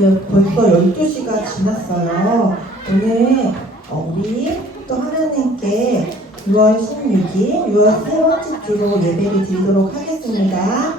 벌써 12시가 지났어요. 오늘 우리 또 하나님께 6월 16일, 6월 세 번째 주로 예배를 드리도록 하겠습니다.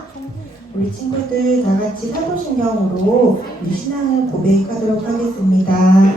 우리 친구들 다 같이 사도신경으로 우리 신앙을 고백하도록 하겠습니다.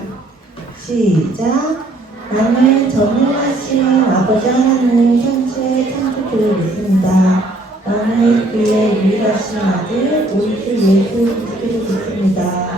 시작! 나는 전능하신 아버지 하나님 천지의 창조주를 믿습니다. 나는 그의 유일하신 아들 우리 주 예수 그리스도를 믿습니다.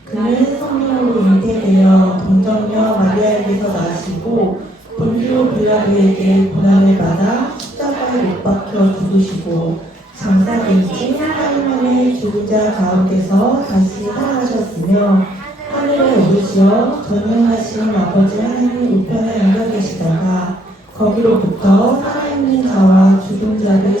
그는 성령으로 잉태되어 동정녀 마리아에게서 나시고 본디오 빌라도에게 고난을 받아 십자가에 못 박혀 죽으시고 장사된지 8일 만에 죽은 자 가운데서 다시 살아나셨으며 하늘에 오르시어 전능하신 아버지 하나님 우편에 앉아 계시다가 거기로부터 살아있는 자와 죽은 자를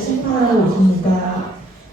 심판하러 오십니다.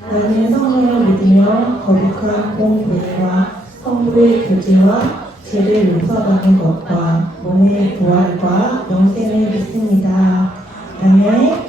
나는 성령을 믿으며 거룩한 공교회와 성도의 교제와 죄를 용서받는 것과 몸의 부활과 영생을 믿습니다. 다음에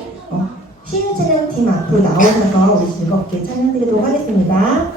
시인 찬양팀 앞으로 나오셔서 우리 즐겁게 찬양드리도록 하겠습니다.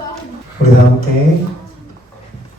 우리 다 함께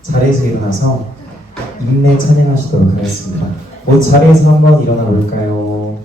자리에서 일어나서 인내 찬양하시도록 하겠습니다. 모두 자리에서 한번 일어나 볼까요?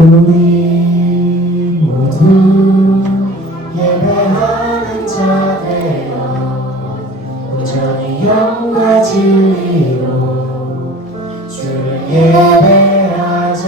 우리 모두 예배하는 자 되어 온전히 영과 진리로 주를 예배하자.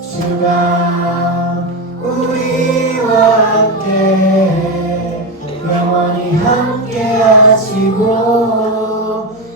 주가 우리와 함께 영원히 함께 하시고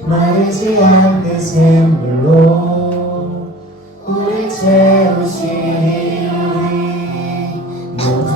마르지 않는 샘물로 우리 채우시니 우리 모두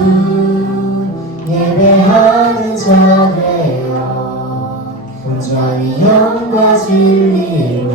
예배하는 자 되어 온전히 영과 진리로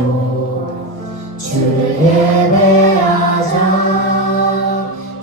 주를 예배하자.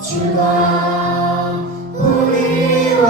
주가 우리와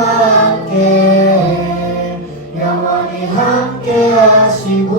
함께 영원히 함께 하시고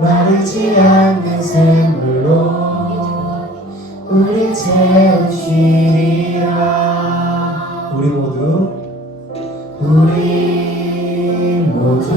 마르지 않는 샘물로 우리 채우시리라. 우리 모두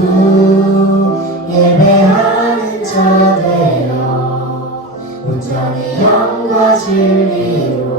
예배하는 자 되어 온전히 영과 진리로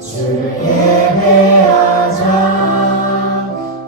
주를 예배하자.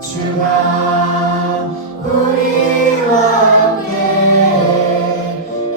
주가 우리와 함께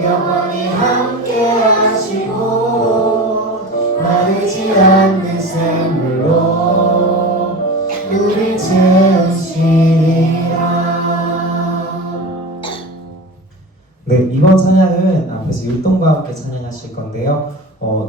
영원히 함께 하시고 마르지 않는 샘물로 우리 채우시리라. 네, 이번 찬양은 앞에서 율동과 함께 찬양하실 건데요.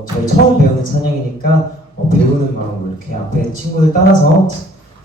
저희 처음 배우는 찬양이니까 배우는 마음으로 이렇게 앞에 친구들 따라서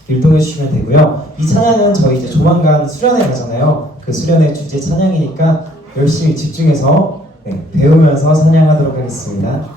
율동해 주시면 되고요. 이 찬양은 저희 이제 조만간 수련회 가잖아요. 그 수련회 주제 찬양이니까 열심히 집중해서 배우면서 찬양하도록 하겠습니다.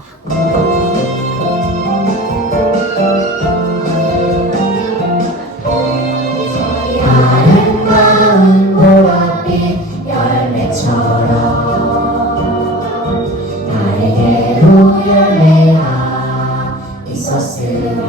아름다운 보랏빛 열매처럼 나에게로 열매가 있었으면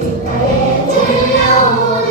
귓가에 들려오는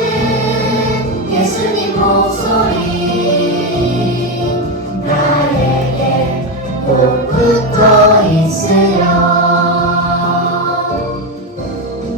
예수님 목소리 나에게 꼭 붙어 있으려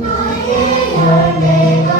나에게 열매가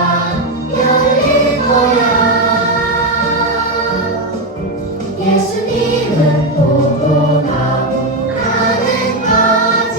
열릴 거야. 예수님은 포도나무 가는까지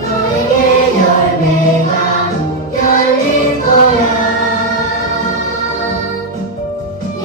너에게 열매가 열릴 거야.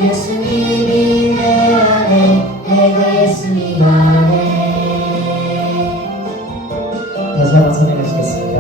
예수님이 내 안에 내가 예수님 안에. 다시 한번 찬양하시겠습니다.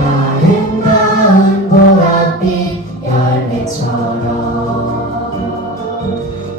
아름다운 보랏빛 열매처럼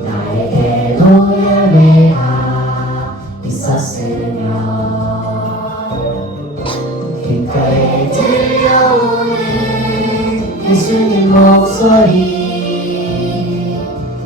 나에게도 열매가 있었으면 귓가에 들려오는 예수님 목소리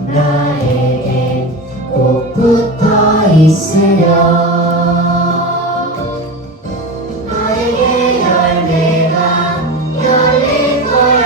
나에게 꼭 붙어 있으려 나에게 열매가 열릴 거야.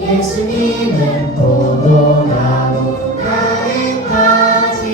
예수님은 포도나무 나는 가지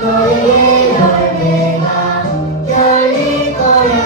너에게 열매가 열릴 거야.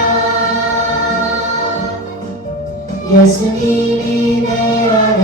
예수님이 내 안에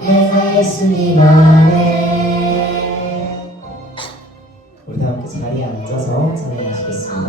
내가 예수님 안에. 우리 다 함께 자리에 앉아서 찬양하시겠습니다.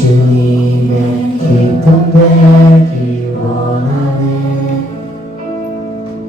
주님의 기쁨 되기 원하네.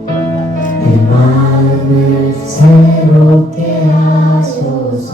내 마음을 새롭게 하소서.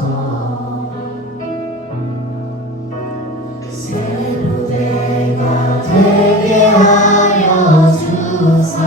새로 내가 되게 하여 주사.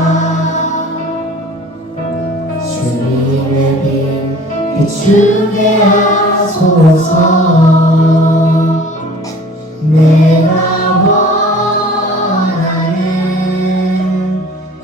주님의 빛 비추게 하소서. 내가 원하는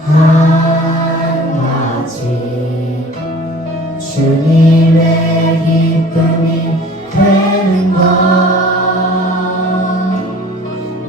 한 가지 주님의 기쁨이 되는 것.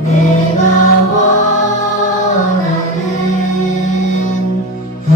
내가 원하는 한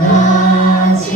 가지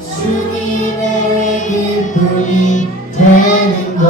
주님의 기쁨이 되는 것.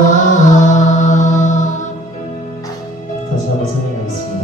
다시 한번 찬양하겠습니다.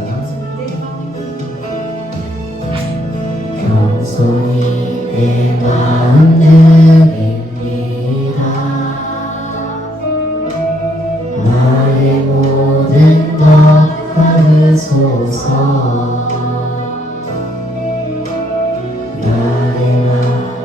겸손히 내 마음 드립니다. 나의 모든 것 받으소서. 나를 나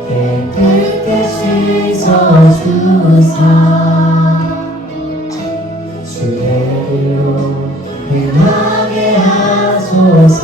깨끗이 씻어주사. 주의 길로 행하게 하소서.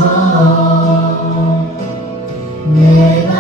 내가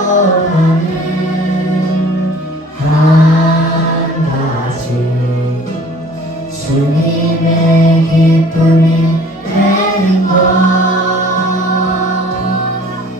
원하는 한 가지 주님의 기쁨이 되는 것.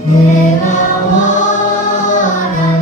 내가 원하는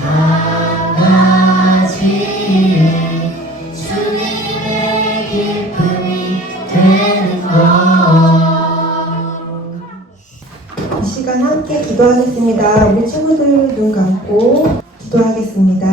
한 가지 주님의 기쁨이 되는 것. 이 시간 함께 기도하겠습니다. 우리 친구들 눈 감고 기도하겠습니다.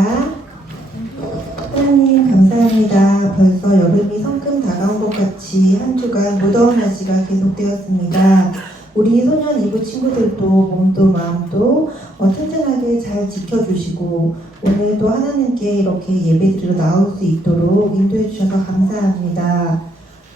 하나님 감사합니다. 벌써 여름이 성큼 다가온 것 같이 한 주간 무더운 날씨가 계속되었습니다. 우리 소년 이부 친구들도 몸도 마음도 튼튼하게 잘 지켜주시고 오늘도 하나님께 이렇게 예배드리러 나올 수 있도록 인도해 주셔서 감사합니다.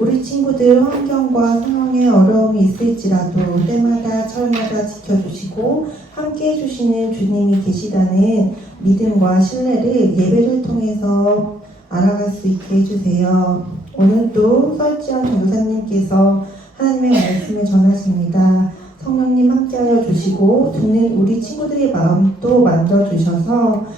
우리 친구들 환경과 상황에 어려움이 있을지라도 때마다 철마다 지켜주시고 함께 해주시는 주님이 계시다는 믿음과 신뢰를 예배를 통해서 알아갈 수 있게 해주세요. 오늘도 설지현 전도사님께서 하나님의 말씀을 전하십니다. 성령님 함께하여 주시고 듣는 우리 친구들의 마음도 만져주셔서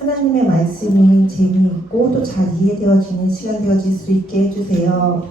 하나님의 말씀이 재미있고 또 잘 이해되어지는 시간 되어질 수 있게 해주세요.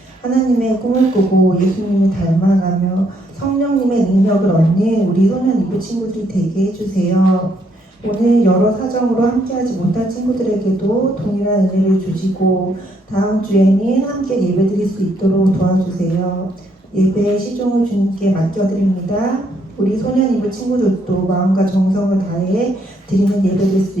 하나님의 꿈을 꾸고 예수님을 닮아가며 성령님의 능력을 얻는 우리 소년 이부 친구들이 되게 해주세요. 오늘 여러 사정으로 함께하지 못한 친구들에게도 동일한 은혜를 주시고 다음 주에는 함께 예배드릴 수 있도록 도와주세요. 예배의 시종을 주님께 맡겨드립니다. 우리 소년 이부 친구들도 마음과 정성을 다해 드리는 예배될 수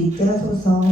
있게 하소서.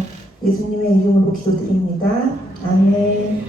예수님의 이름으로 기도드립니다. 아멘.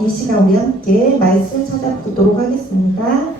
이 시간 우리 함께 말씀 찾아보도록 하겠습니다.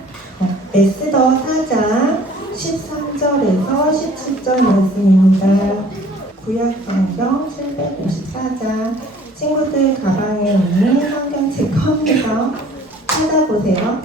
에스더 4장 13절에서 17절 말씀입니다. 구약성경 754장 친구들 가방에 있는 성경책 꺼내서 찾아보세요.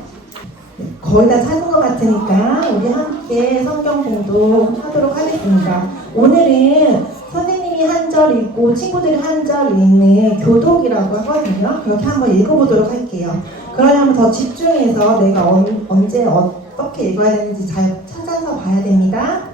거의 다 찾은 것 같으니까 우리 함께 성경 공부하도록 하겠습니다. 오늘은 선생님이 한 절 읽고 친구들이 한 절 읽는 교독이라고 하거든요. 그렇게 한번 읽어보도록 할게요. 그러려면 더 집중해서 내가 언제 어떻게 읽어야 되는지 잘 찾아서 봐야 됩니다.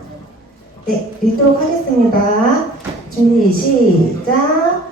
네, 읽도록 하겠습니다. 준비 시작.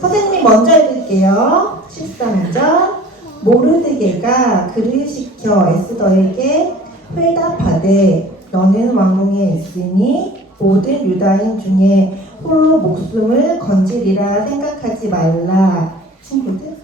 선생님이 먼저 읽을게요. 13절. 모르드게가 그를 시켜 에스더에게 회답하되 너는 왕궁에 있으니 모든 유다인 중에 홀로 목숨을 건지리라 생각하지 말라. 친구들?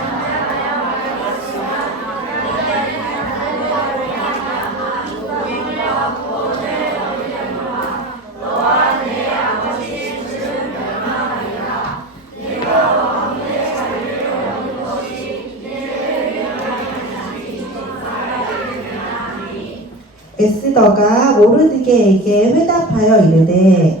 에스더가 모르드게에게 회답하여 이르되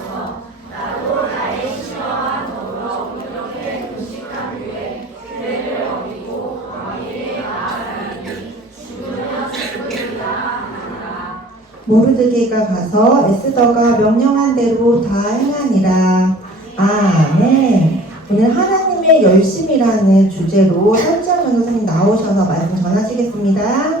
모르드게가 가서 에스더가 명령한 대로 다 행하니라. 아멘. 오늘 하나님의 열심이라는 주제로 설지현 변호사님 나오셔서 말씀 전하시겠습니다.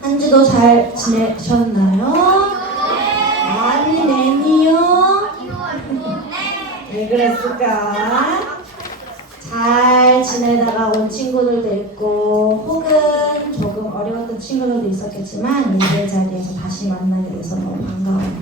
한 주도 잘 지내셨나요? 많이 내니요? 왜 그랬을까? 잘 지내다가 온 친구들도 있고 혹은 조금 어려웠던 친구들도 있었겠지만 예배 자리에서 다시 만나게 돼서 너무 반가워요.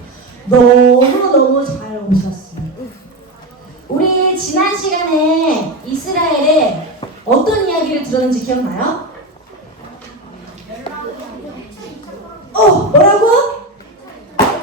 너무너무 잘 오셨어요. 우리 지난 시간에 이스라엘에 어떤 이야기를 들었는지 기억나요? 뭐라고?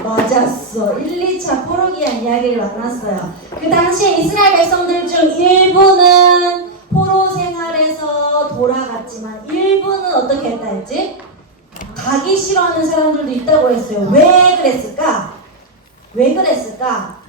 맞았어. 1, 2차 포로기한 이야기를 만났어요. 그 당시에 이스라엘 백성들 중 일부는 포로 생활에서 돌아갔지만 일부는 어떻게 했다 했지? 가기 싫어하는 사람들도 있다고 했어요. 왜 그랬을까? 왜 그랬을까?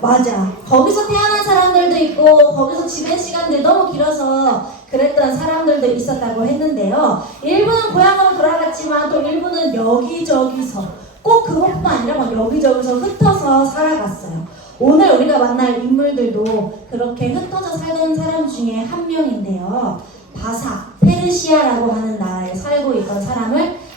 맞아. 거기서 태어난 사람들도 있고 거기서 지낸 시간들이 너무 길어서 그랬던 사람들도 있었다고 했는데요. 일부는 고향으로 돌아갔지만 또 일부는 여기저기서 꼭 그것뿐만 아니라 막 여기저기서 흩어서 살아갔어요. 오늘 우리가 만날 인물들도 그렇게 흩어져 살던 사람 중에 한 명인데요. 바사, 페르시아라고 하는 나라에 살고 있던 사람을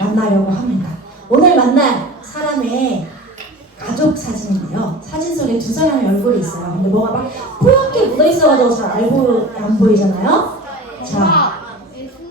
만나려고 합니다. 오늘 만날 사람의 가족 사진인데요. 사진 속에 두 사람의 얼굴이 있어요. 근데 뭐가 막 뿌옇게 묻어있어가지고 잘 안 보이잖아요. 자,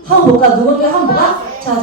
한번 볼까? 누군지 한번 볼까? 자,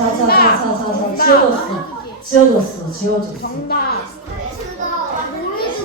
지워줬어. 정답.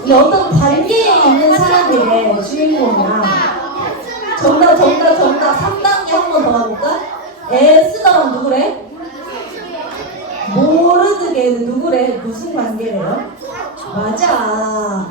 이 어떤 관계에 있는 사람들의 주인공이야. 정답. 3단계 한번 더 가볼까? 에스더랑 누구래? 모르드게는 누구래? 무슨 관계래요? 맞아.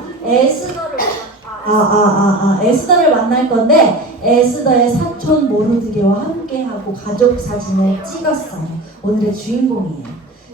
에스더를 만날 건데 에스더의 사촌 모르드게와 함께하고 가족 사진을 찍었어요. 오늘의 주인공이에요.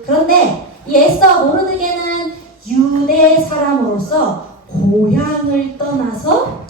그런데 이 에스더와 모르드게는 유대 사람으로서 고향을 떠나서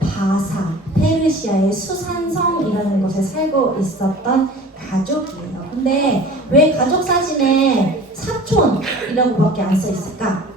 바사, 페르시아의 수산성이라는 곳에 살고 있었던 가족이에요. 근데 왜 가족 사진에 사촌이라고밖에 안 써 있을까?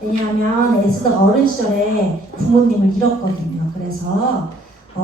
왜냐하면 에스더가 어린 시절에 부모님을 잃었거든요. 그래서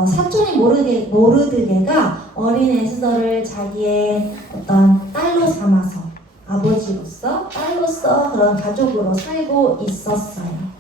사촌인 모르드게가 어린 에스더를 자기의 어떤 딸로 삼아서 아버지로서 딸로서 그런 가족으로 살고 있었어요.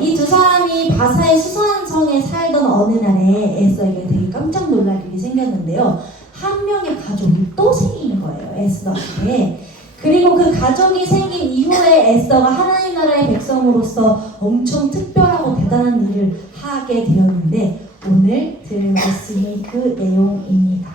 이 두 사람이 바사의 수산성에 살던 어느 날에 에스더에게 되게 깜짝 놀랄 일이 생겼는데요. 한 명의 가족이 또 생긴 거예요. 에스더한테. 그리고 그 가족이 생긴 이후에 에스더가 하나님 나라의 백성으로서 엄청 특별하고 대단한 일을 하게 되었는데 오늘 들을 말씀이 그 내용입니다.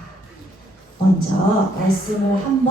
먼저 말씀을 한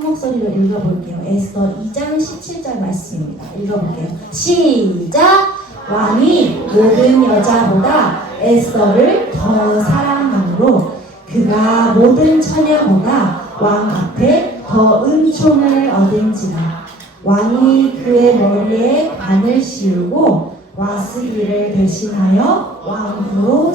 목소리로 읽어볼게요. 에스더 2장 17절 말씀입니다. 읽어볼게요. 시작! 왕이 모든 여자보다 에스더를 더 사랑함으로 그가 모든 처녀보다 왕 앞에 더 은총을 얻은지라. 왕이 그의 머리에 관을 씌우고 와스기를 대신하여 왕으로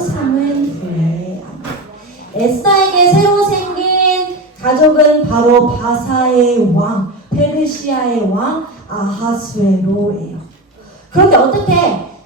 삼은 후에 에스더에게 새로 생긴 가족은 바로 바사의 왕, 페르시아의 왕 아하수에로예요. 그런데 어떻게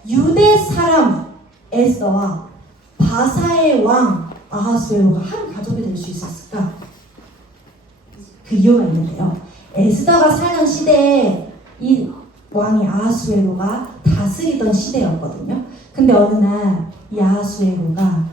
유대 사람 에스더와 바사의 왕 아하수에로가 한 가족이 될 수 있었을까? 그 이유가 있는데요. 에스더가 살던 시대에 이 왕이 아하수에로가 다스리던 시대였거든요. 근데 어느 날 이 아하수에로가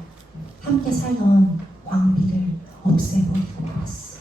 함께 살던 왕비를 없애버리고 말았어.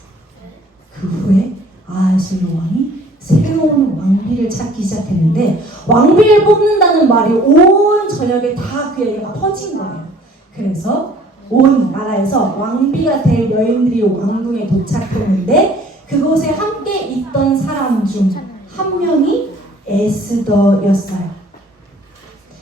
그 후에 아하수에로 왕이 새로운 왕비를 찾기 시작했는데 왕비를 뽑는다는 말이 온 전역에 다 그 얘기가 퍼진 거예요. 그래서 온 나라에서 왕비가 될 여인들이 왕궁에 도착했는데 그곳에 함께 있던 사람 중 한 명이 에스더였어요.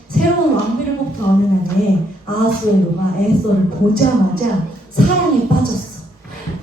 새로운 왕비를 뽑던 어느 날에 아하수에로가 에스더를 보자마자 사랑에 빠졌어.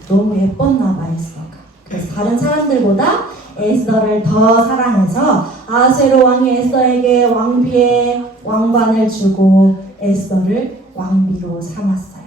너무 예뻤나 봐 에스더가. 그래서 다른 사람들보다 에스더를 더 사랑해서 아하수에로 왕이 에스더에게 왕비의 왕관을 주고 에스더를 왕비로 삼았어요.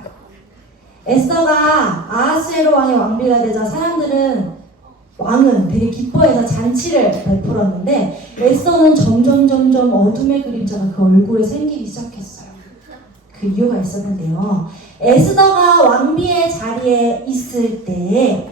에스더가 아하수에로 왕의 왕비가 되자 왕은 되게 기뻐해서 잔치를 베풀었는데 에스더는 점점 어둠의 그림자가 그 얼굴에 생기기 시작했어요. 그 이유가 있었는데요. 에스더가 왕비의 자리에 있을 때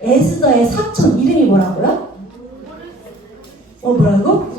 에스더의 사촌 이름이 뭐라고요? 뭐라고?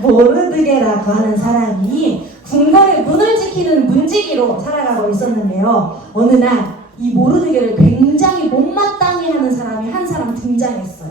모르드게라고 하는 사람이 궁궐의 문을 지키는 문지기로 살아가고 있었는데요. 어느 날 이 모르드게를 굉장히 못마땅해 하는 사람이 한 사람 등장했어요.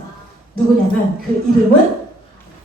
누구냐면 그 이름은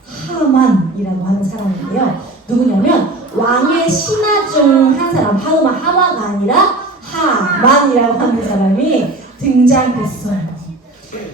하만이라고 하는 사람인데요. 누구냐면 왕의 신하 중 한 사람, 하마가 아니라 하만이라고 하는 사람이 등장했어요.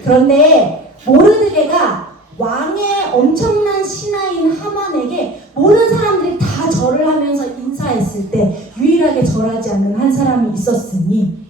그런데 모르드게가 왕의 엄청난 신하인 하만에게 모든 사람들이 다 절을 하면서 인사했을 때 유일하게 절하지 않는 한 사람이 있었으니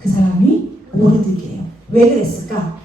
그 사람이 모르드게예요. 왜 그랬을까?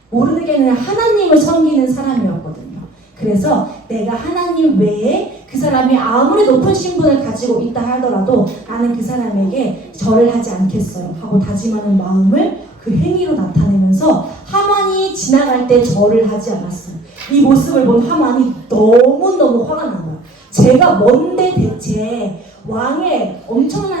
모르드게는 하나님을 섬기는 사람이었거든요. 그래서 내가 하나님 외에 그 사람이 아무리 높은 신분을 가지고 있다 하더라도 나는 그 사람에게 절을 하지 않겠어요 하고 다짐하는 마음을 그 행위로 나타내면서 하만이 지나갈 때 절을 하지 않았어요. 이 모습을 본 하만이 너무너무 화가 난 거야. 제가 뭔데 대체 왕의 엄청난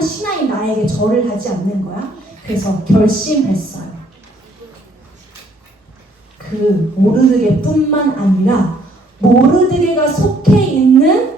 신하인 나에게 절을 하지 않는 거야? 그래서 결심했어요. 그 모르드게뿐만 아니라 모르드게가 속해 있는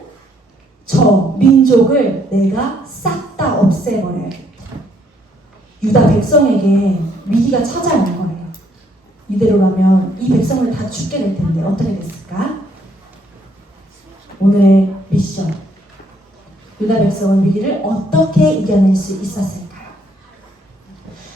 저 민족을 내가 싹 다 없애버려야겠다. 유다 백성에게 위기가 찾아올 거예요. 이대로라면 이 백성을 다 죽게 될 텐데 어떻게 됐을까? 오늘의 미션. 유다 백성은 위기를 어떻게 이겨낼 수 있었을까요?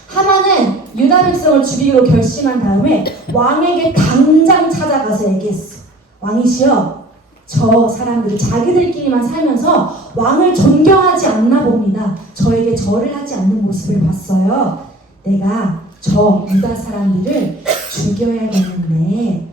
하만은 유다 백성을 죽이기로 결심한 다음에 왕에게 당장 찾아가서 얘기했어. 왕이시여, 저 사람들이 자기들끼리만 살면서 왕을 존경하지 않나 봅니다. 저에게 절을 하지 않는 모습을 봤어요. 내가 저 유다 사람들을 죽여야 되는데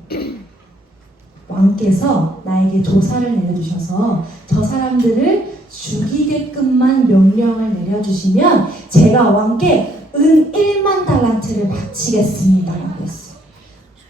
왕께서 나에게 조사를 내려주셔서 저 사람들을 죽이게끔만 명령을 내려주시면 제가 왕께 은 1만 달란트를 바치겠습니다 라고 했어요.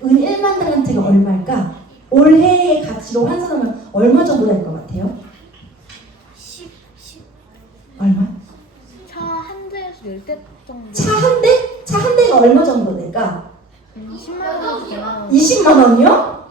은 1만 달란트가 얼마일까? 올해의 가치로 환산하면 얼마 정도 될 것 같아요? 10 얼마? 차 한 대에서 10대 정도. 차 한 대? 차 한 대가 얼마 정도 될까? 20만 원 되나? 20만 원이요?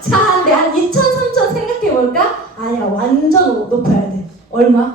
차 한 대 한 2천, 3천 생각해볼까? 아니야, 완전 높아야 돼. 얼마?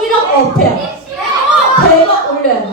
1억 업해야 돼. 100억 올려야 돼.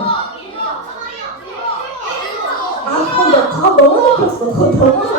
그거 너무 높였어. 그거 너무 높였어.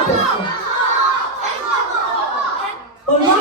얼마?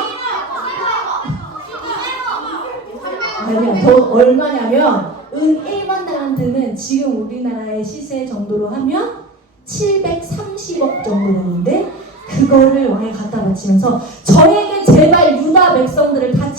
아니야, 더 얼마냐면 은 1만 달란트는 지금 우리나라의 시세 정도로 하면 730억 정도 되는데 그거를 왕에 갖다 바치면서 저에게 제발 유다 백성들을 다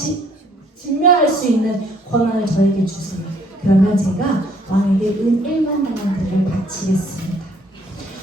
진멸할 수 있는 권한을 저에게 주세요. 그러면 제가 왕에게 은 1만 달란트를 바치겠습니다.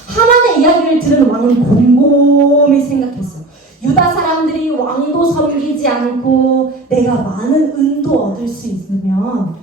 하만의 이야기를 들은 왕은 곰곰이 생각했어요. 유다 사람들이 왕도 섬기지 않고 내가 많은 은도 얻을 수 있으면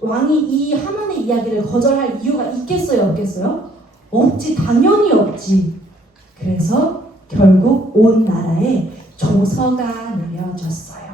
왕이 이 하만의 이야기를 거절할 이유가 있겠어요, 없겠어요? 없지, 당연히 없지. 그래서 결국 온 나라에 조서가 내려졌어요.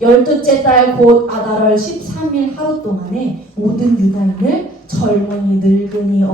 12째 달 곧 아달월 13일 하루 동안에 모든 유다인을 젊은이, 늙은이,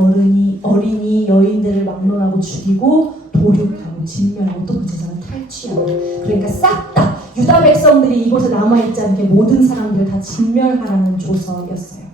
어린이, 여인들을 막론하고 죽이고 도륙하고 진멸하고 또 그 재산을 탈취하고, 그러니까 싹 다 유다 백성들이 이곳에 남아있지 않게 모든 사람들을 다 진멸하라는 조서였어요.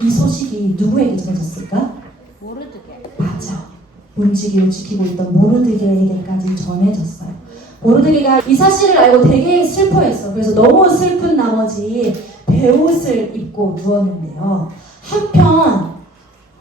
이 소식이 누구에게 전해졌을까? 모르드게. 맞아. 문지기를 지키고 있던 모르드게에게까지 전해졌어요. 모르드게가 이 사실을 알고 되게 슬퍼했어. 그래서 너무 슬픈 나머지 베옷을 입고 누웠는데요. 한편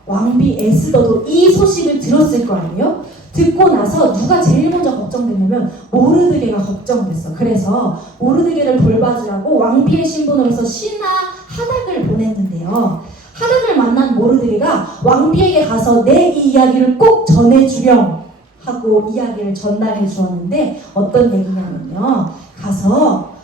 왕비 에스더도 이 소식을 들었을 거 아니에요? 듣고 나서 누가 제일 먼저 걱정됐냐면 모르드게가 걱정됐어. 그래서 모르드게를 돌봐주라고 왕비의 신분으로서 신하 하닥을 보냈는데요. 하닥을 만난 모르드게가 왕비에게 가서 내 이 이야기를 꼭 전해주렴 하고 이야기를 전달해 주었는데, 어떤 얘기냐면요, 가서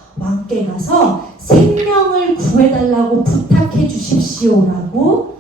왕께 가서 생명을 구해달라고 부탁해 주십시오라고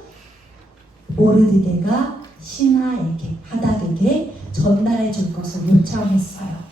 모르드게가 신하에게, 하닥에게 전달해 줄 것을 요청했어요.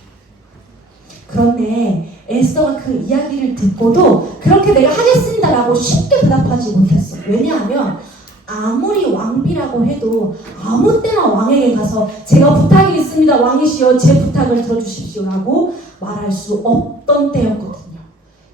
그런데 에스더가 그 이야기를 듣고도 그렇게 내가 하겠습니다라고 쉽게 대답하지 못했어. 왜냐하면 아무리 왕비라고 해도 아무 때나 왕에게 가서 제가 부탁이 있습니다, 왕이시여 제 부탁을 들어주십시오라고 말할 수 없던 때였거든요.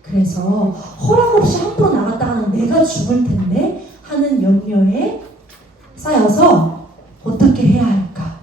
그래서 허락 없이 함부로 나갔다가는 내가 죽을 텐데 하는 염려에 쌓여서 어떻게 해야 할까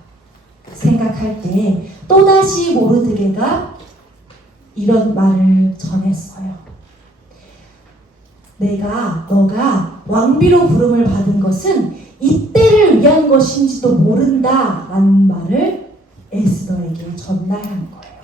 생각할 때 또다시 모르드게가 이런 말을 전했어요. 너가 왕비로 부름을 받은 것은 이때를 위한 것인지도 모른다 라는 말을 에스더에게 전달한 거예요.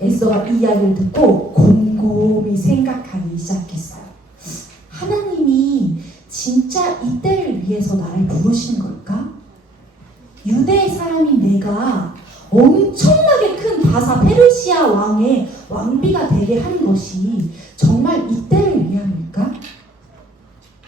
에스더가 이 이야기를 듣고 곰곰이 생각하기 시작했어요. 하나님이 진짜 이때를 위해서 나를 부르신 걸까? 유대 사람인 내가 엄청나게 큰 바사 페르시아 왕의 왕비가 되게 한 것이 정말 이때를 위함일까?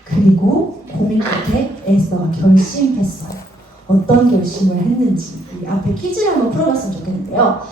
그리고 고민 끝에 에스더가 결심했어요. 어떤 결심을 했는지 이 앞에 퀴즈를 한번 풀어봤으면 좋겠는데요.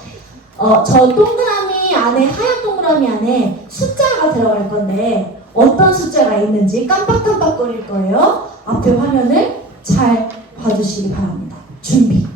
저 동그라미 안에, 하얀 동그라미 안에 숫자가 들어갈 건데 어떤 숫자가 있는지 깜빡깜빡거릴 거예요. 앞에 화면을 잘 봐주시기 바랍니다. 준비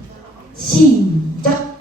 시작.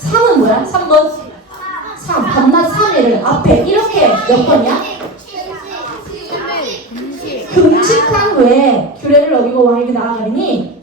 3은 뭐야? 3번 3 밤낮 3일을 앞에 이렇게 몇 번이야? 금식한 후에 규례를 어기고 왕에게 나아가리니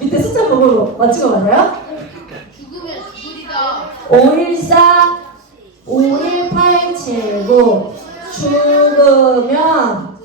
밑에 숫자 보고 맞추고 맞아요? 514 518 7고 죽으면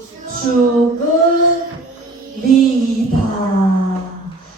죽으리다.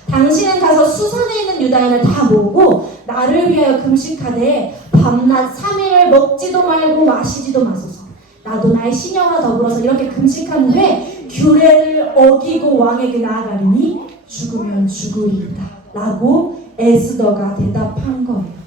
당신은 가서 수산에 있는 유다인을 다 모으고 나를 위하여 금식하되 밤낮 3일을 먹지도 말고 마시지도 마소서. 나도 나의 신령과 더불어서 이렇게 금식한 후에 규례를 어기고 왕에게 나아가리니 죽으면 죽으리이다 라고 에스더가 대답한 거예요.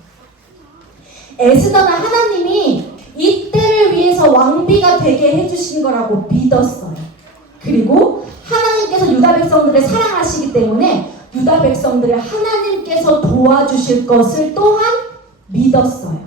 에스더는 하나님이 이때를 위해서 왕비가 되게 해주신 거라고 믿었어요. 그리고 하나님께서 유다 백성들을 사랑하시기 때문에 유다 백성들을 하나님께서 도와주실 것을 또한 믿었어요.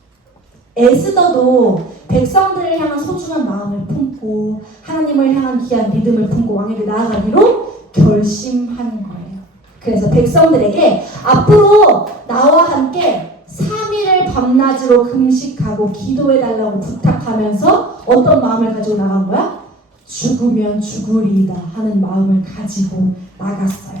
에스더도 백성들을 향한 소중한 마음을 품고 하나님을 향한 귀한 믿음을 품고 왕에게 나아가기로 결심한 거예요. 그래서 백성들에게 앞으로 나와 함께 3일을 밤낮으로 금식하고 기도해달라고 부탁하면서 어떤 마음을 가지고 나간 거야? 죽으면 죽으리이다 하는 마음을 가지고 나갔어요.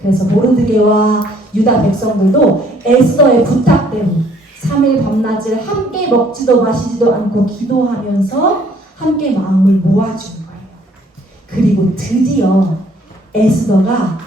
그래서 모르드게와 유다 백성들도 에스더의 부탁대로 3일 밤낮을 함께 먹지도 마시지도 않고 기도하면서 함께 마음을 모아준 거예요. 그리고 드디어 에스더가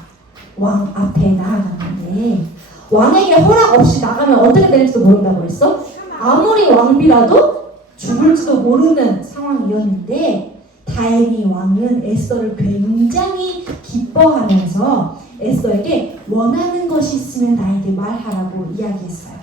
왕 앞에 나아갔는데 왕에게 허락 없이 나가면 어떻게 될지도 모른다고 했어? 아무리 왕비라도 죽을지도 모르는 상황이었는데 다행히 왕은 에스더를 굉장히 기뻐하면서 에스더에게 원하는 것이 있으면 나에게 말하라고 이야기했어요.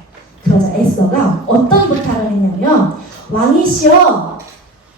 그러자 에스더가 어떤 부탁을 했냐면 왕이시여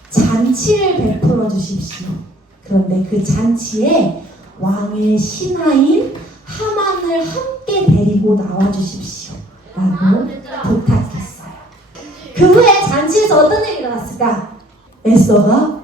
잔치를 베풀어 주십시오. 그런데 그 잔치에 왕의 신하인 하만을 함께 데리고 나와 주십시오 라고 부탁했어요. 그 후에 잔치에서 어떤 일이 일어났을까? 에스더가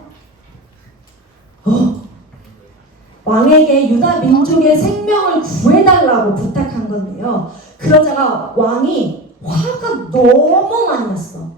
왕에게 유다 민족의 생명을 구해달라고 부탁한 건데요. 그러자가 왕이 화가 너무 많이 났어.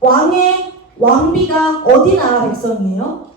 왕의 왕비가 어디 나라 백성이에요?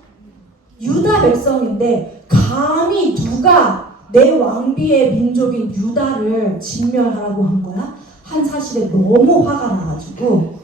유다 백성인데 감히 누가 내 왕비의 민족인 유다를 진멸하라고 한 거야? 한 사실에 너무 화가 나가지고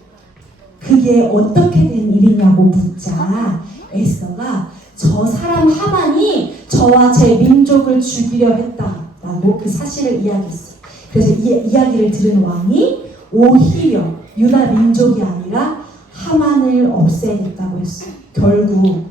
그게 어떻게 된 일이냐고 묻자 에스더가 저 사람 하만이 저와 제 민족을 죽이려 했다라고 그 사실을 이야기했어요. 그래서 이 이야기를 들은 왕이 오히려 유다 민족이 아니라 하만을 없애겠다고 했어요. 결국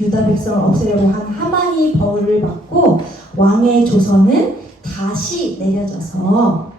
유다 백성을 없애려고 한 하만이 벌을 받고 왕의 조선은 다시 내려져서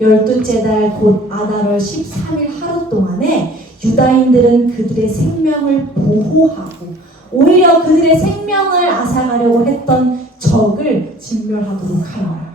12째 달 곧 아달월 13일 하루 동안에 유다인들은 그들의 생명을 보호하고 오히려 그들의 생명을 앗아가려고 했던 적을 진멸하도록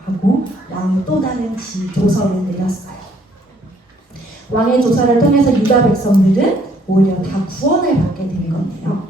하고 왕이 또 다른 조서를 내렸어요. 왕의 조사를 통해서 유다 백성들은 오히려 다 구원을 받게 된 건데요.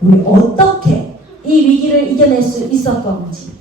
우리 어떻게 이 위기를 이겨낼 수 있었던지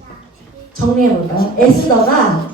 정리해볼까요? 에스더가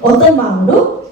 어떤 마음으로?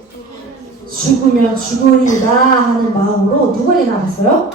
죽으면 죽으리다 하는 마음으로 누구에게 나갔어요?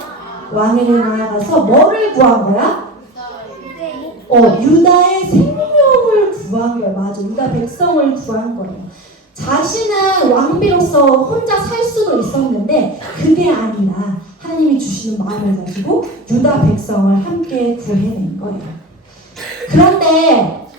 왕에게 나아가서 뭐를 구한 거야? 유다의 생명을 구한 거예요. 맞아. 유다 백성을 구한 거예요. 자신은 왕비로서 혼자 살 수도 있었는데 그게 아니라 하나님이 주시는 마음을 가지고 유다 백성을 함께 구해낸 거예요.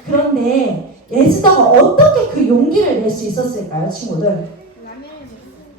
그런데 에스더가 어떻게 그 용기를 낼 수 있었을까요, 친구들?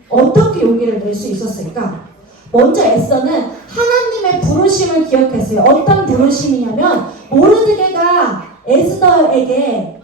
어떻게 용기를 낼 수 있었을까? 먼저 에스더는 하나님의 부르심을 기억했어요. 어떤 부르심이냐면 모르드게가 에스더에게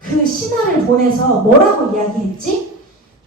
그 신하를 보내서 뭐라고 이야기했지?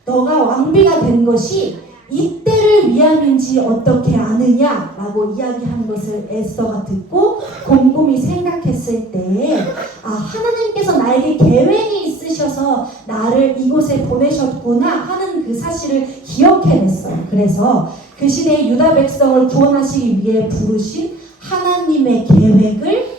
너가 왕비가 된 것이 이때를 위함인지 어떻게 아느냐? 라고 이야기한 것을 에스더가 듣고 곰곰이 생각했을 때 하나님께서 나에게 계획이 있으셔서 나를 이곳에 보내셨구나 하는 그 사실을 기억해냈어요. 그래서 그 시대의 유다 백성을 구원하시기 위해 부르신 하나님의 계획을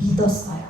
믿었어요.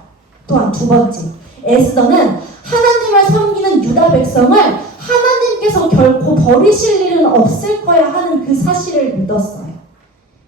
또한 두 번째, 에스더는 하나님을 섬기는 유다 백성을 하나님께서 결코 버리실 일은 없을 거야 하는 그 사실을 믿었어요.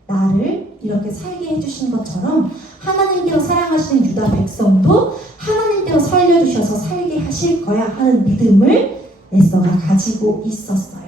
나를 이렇게 살게 해주신 것처럼 하나님께서 사랑하시는 유다 백성도 하나님께서 살려주셔서 살게 하실 거야 하는 믿음을 에스더가 가지고 있었어요.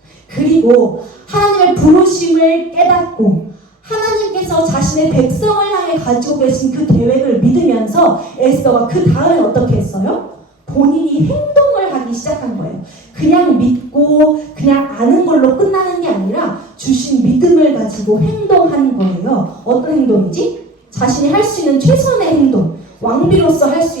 그리고 하나님의 부르심을 깨닫고 하나님께서 자신의 백성을 향해 가지고 계신 그 계획을 믿으면서 에스더가 그 다음에 어떻게 했어요? 본인이 행동을 하기 시작한 거예요. 그냥 믿고 그냥 아는 걸로 끝나는 게 아니라 주신 믿음을 가지고 행동하는 거예요. 어떤 행동이지? 자신이 할 수 있는 최선의 행동, 왕비로서 할 수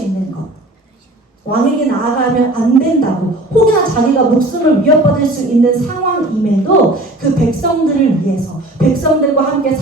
있는 것. 왕에게 나아가면 안 된다고 혹여나 자기가 목숨을 위협받을 수 있는 상황임에도 그 백성들을 위해서 백성들과 함께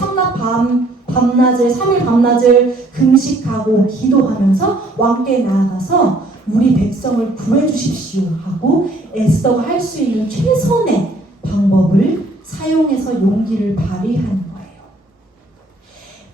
밤낮을 3일 밤낮을 금식하고 기도하면서 왕께 나아가서 우리 백성을 구해주십시오 하고 에스더가 할 수 있는 최선의 방법을 사용해서 용기를 발휘하는 거예요.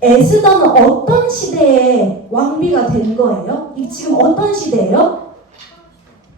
에스더는 어떤 시대에 왕비가 된 거예요? 지금 어떤 시대예요?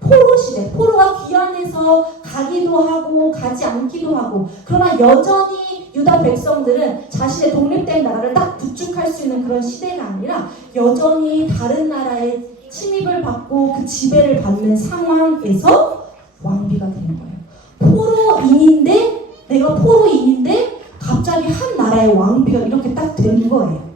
포로 시대. 포로가 귀환해서 가기도 하고 가지 않기도 하고 그러나 여전히 유다 백성들은 자신의 독립된 나라를 딱 구축할 수 있는 그런 시대가 아니라 여전히 다른 나라의 침입을 받고 그 지배를 받는 상황에서 왕비가 되는 거예요. 포로인인데 내가 포로인인데 갑자기 한 나라의 왕비가 이렇게 딱 되는 거예요.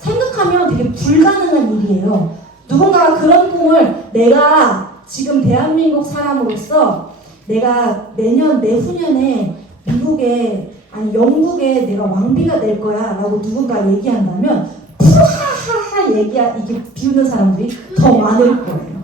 생각하면 되게 불가능한 일이에요. 누군가가 그런 꿈을 내가 지금 대한민국 사람으로서 내가 내후년에 미국에 아니 영국에 내가 왕비가 될 거야 라고 누군가 얘기한다면 푸하하하 이게 비웃는 사람들이 더 많을 거예요.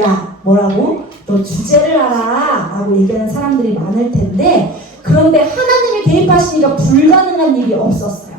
야 뭐라고? 너 주제를 알아 라고 얘기하는 사람들이 많을 텐데 그런데 하나님이 개입하시니까 불가능한 일이 없었어요.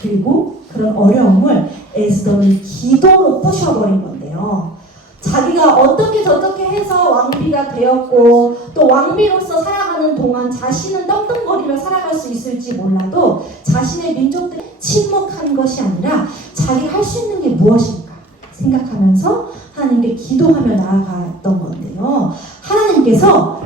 그리고 그런 어려움을 에스더는 기도로 부셔버린 건데요. 자기가 어떻게 저렇게 해서 왕비가 되었고 또 왕비로서 살아가는 동안 자신은 떵떵거리며 살아갈 수 있을지 몰라도 자신의 민족들이 침묵한 것이 아니라 자기가 할 수 있는 게 무엇인가 생각하면서 하나님께 기도하며 나아갔던 건데요. 하나님께서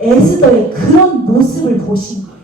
에스더의 그런 모습을 보신 거예요.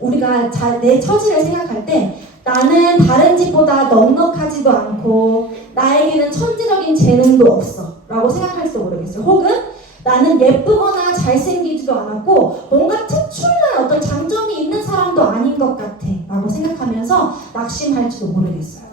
우리가 내 처지를 생각할 때 나는 다른 집보다 넉넉하지도 않고 나에게는 천재적인 재능도 없어 라고 생각할지도 모르겠어요. 혹은 나는 예쁘거나 잘생기지도 않았고 뭔가 특출난 어떤 장점이 있는 사람도 아닌 것 같아 라고 생각하면서 낙심할지도 모르겠어요.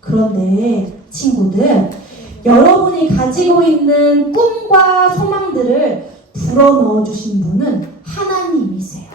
그런데 친구들, 여러분이 가지고 있는 꿈과 소망들을 불어넣어 주신 분은 하나님이세요.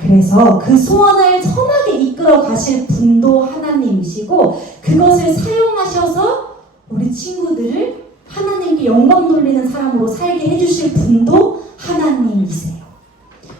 그래서 그 소원을 선하게 이끌어 가실 분도 하나님이시고 그것을 사용하셔서 우리 친구들을 하나님께 영광 돌리는 사람으로 살게 해주실 분도 하나님이세요.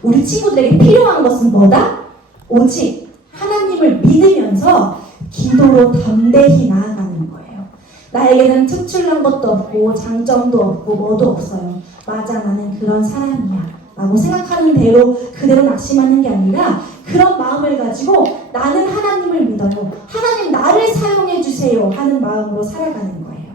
우리 친구들에게 필요한 것은 뭐다? 오직 하나님을 믿으면서 기도로 담대히 나아가는 거예요. 나에게는 특출난 것도 없고 장점도 없고 뭐도 없어요. 맞아, 나는 그런 사람이야 라고 생각하는 대로 그대로 낙심하는 게 아니라 그런 마음을 가지고 나는 하나님을 믿어요. 하나님 나를 사용해 주세요 하는 마음으로 살아가는 거예요.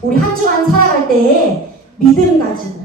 우리 한 주간 살아갈 때에 믿음 가지고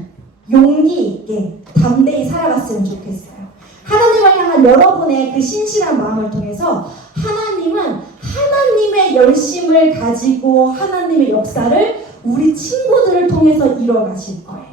용기 있게 담대히 살아갔으면 좋겠어요. 하나님을 향한 여러분의 그 신실한 마음을 통해서 하나님은 하나님의 열심을 가지고 하나님의 역사를 우리 친구들을 통해서 이뤄가실 거예요.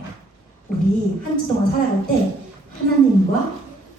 우리 한 주 동안 살아갈 때 하나님과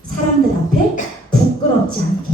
사람들 앞에 부끄럽지 않게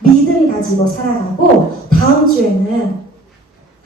믿음 가지고 살아가고 다음 주에는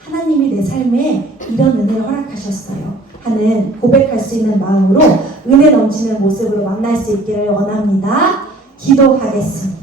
하나님이 내 삶에 이런 은혜를 허락하셨어요 하는 고백할 수 있는 마음으로 은혜 넘치는 모습으로 만날 수 있기를 원합니다. 기도하겠습니다.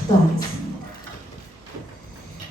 기도하겠습니다.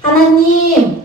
하나님,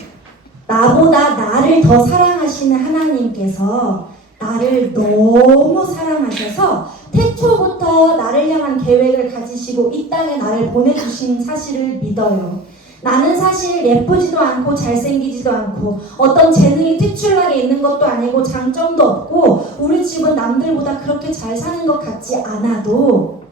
나보다 나를 더 사랑하시는 하나님께서 나를 너무 사랑하셔서 태초부터 나를 향한 계획을 가지시고 이 땅에 나를 보내주신 사실을 믿어요. 나는 사실 예쁘지도 않고 잘생기지도 않고 어떤 재능이 특출나게 있는 것도 아니고 장점도 없고 우리 집은 남들보다 그렇게 잘 사는 것 같지 않아도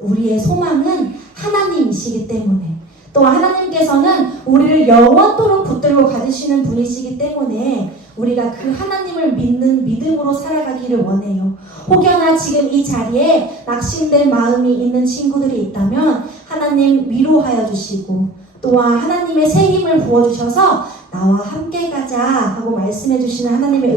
우리의 소망은 하나님이시기 때문에 또 하나님께서는 우리를 영원토록 붙들고 가지시는 분이시기 때문에 우리가 그 하나님을 믿는 믿음으로 살아가기를 원해요. 혹여나 지금 이 자리에 낙심된 마음이 있는 친구들이 있다면 하나님 위로하여 주시고 또한 하나님의 새 힘을 부어주셔서 나와 함께 가자 하고 말씀해 주시는 하나님의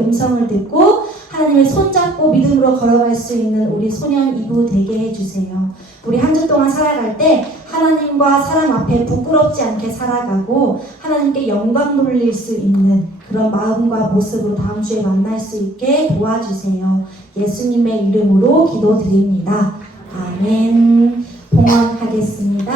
음성을 듣고 하나님의 손잡고 믿음으로 걸어갈 수 있는 우리 소년 이구 되게 해주세요. 우리 한 주 동안 살아갈 때 하나님과 사람 앞에 부끄럽지 않게 살아가고 하나님께 영광 돌릴 수 있는 그런 마음과 모습으로 다음 주에 만날 수 있게 도와주세요. 예수님의 이름으로 기도드립니다. 아멘. 봉헌하겠습니다.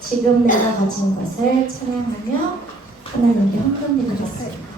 지금 내가 가진 것을 찬양하며 하나님께 헌금 드리겠습니다.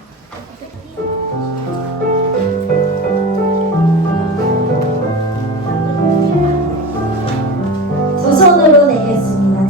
두 손으로 내겠습니다.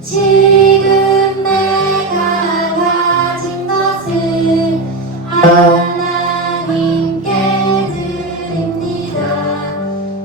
지금 내가 가진 것을 하나님께 드립니다.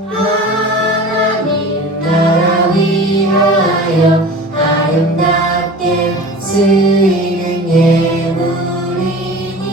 하나님 나라 위하여 아름답게 쓰이는 예물이니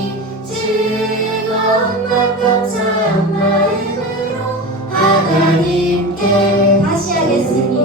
즐거운 맘 감사한 마음으로 하나님께 다시 하겠습니다.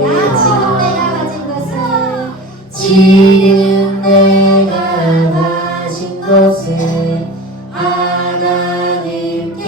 지금 내가 가진 것을 하나님께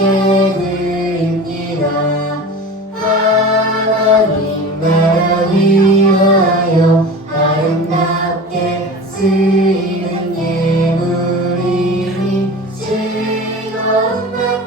드립니다. 하나님 나라 위하여 아름답게 쓰이는 예물이니 즐거운 맘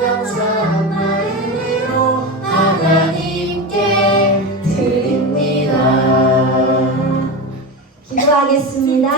기도하겠습니다.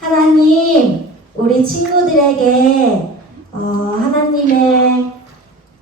하나님, 우리 친구들에게 하나님의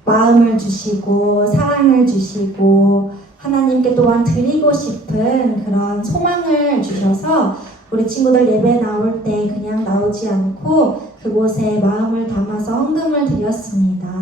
마음을 주시고 사랑을 주시고 하나님께 또한 드리고 싶은 그런 소망을 주셔서 우리 친구들 예배 나올 때 그냥 나오지 않고 그곳에 마음을 담아서 헌금을 드렸습니다.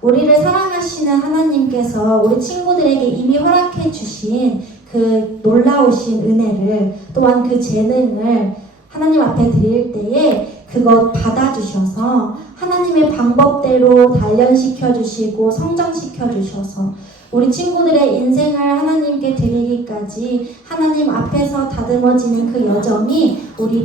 우리를 사랑하시는 하나님께서 우리 친구들에게 이미 허락해 주신 그 놀라우신 은혜를 또한 그 재능을 하나님 앞에 드릴 때에 그것 받아주셔서 하나님의 방법대로 단련시켜 주시고 성장시켜 주셔서 우리 친구들의 인생을 하나님께 드리기까지 하나님 앞에서 다듬어지는 그 여정이 우리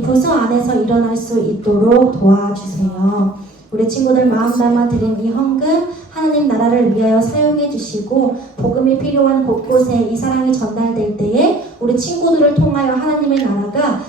부서 안에서 일어날 수 있도록 도와주세요. 우리 친구들 마음 담아 드린 이 헌금 하나님 나라를 위하여 사용해 주시고 복음이 필요한 곳곳에 이 사랑이 전달될 때에 우리 친구들을 통하여 하나님의 나라가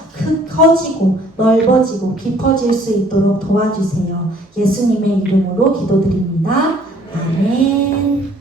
커지고 넓어지고 깊어질 수 있도록 도와주세요. 예수님의 이름으로 기도드립니다. 아멘.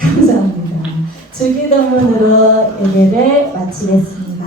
감사합니다. 주기도문으로 예배를 마치겠습니다.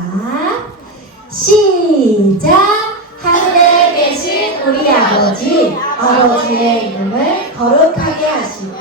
시작! 하늘에 계신 우리 아버지, 아버지의 이름을 거룩하게 하시며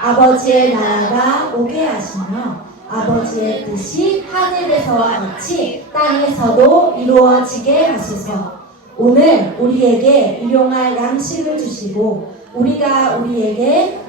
아버지의 나라가 오게 하시며 아버지의 뜻이 하늘에서와 같이 땅에서도 이루어지게 하소서. 오늘 우리에게 일용할 양식을 주시고 우리가 우리에게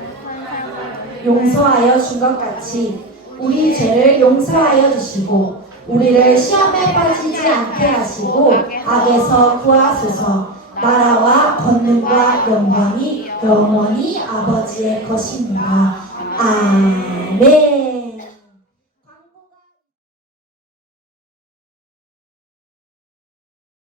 용서하여 준 것 같이 우리 죄를 용서하여 주시고 우리를 시험에 빠지지 않게 하시고 악에서 구하소서. 나라와 권능과 영광이 영원히 아버지의 것입니다. 아멘.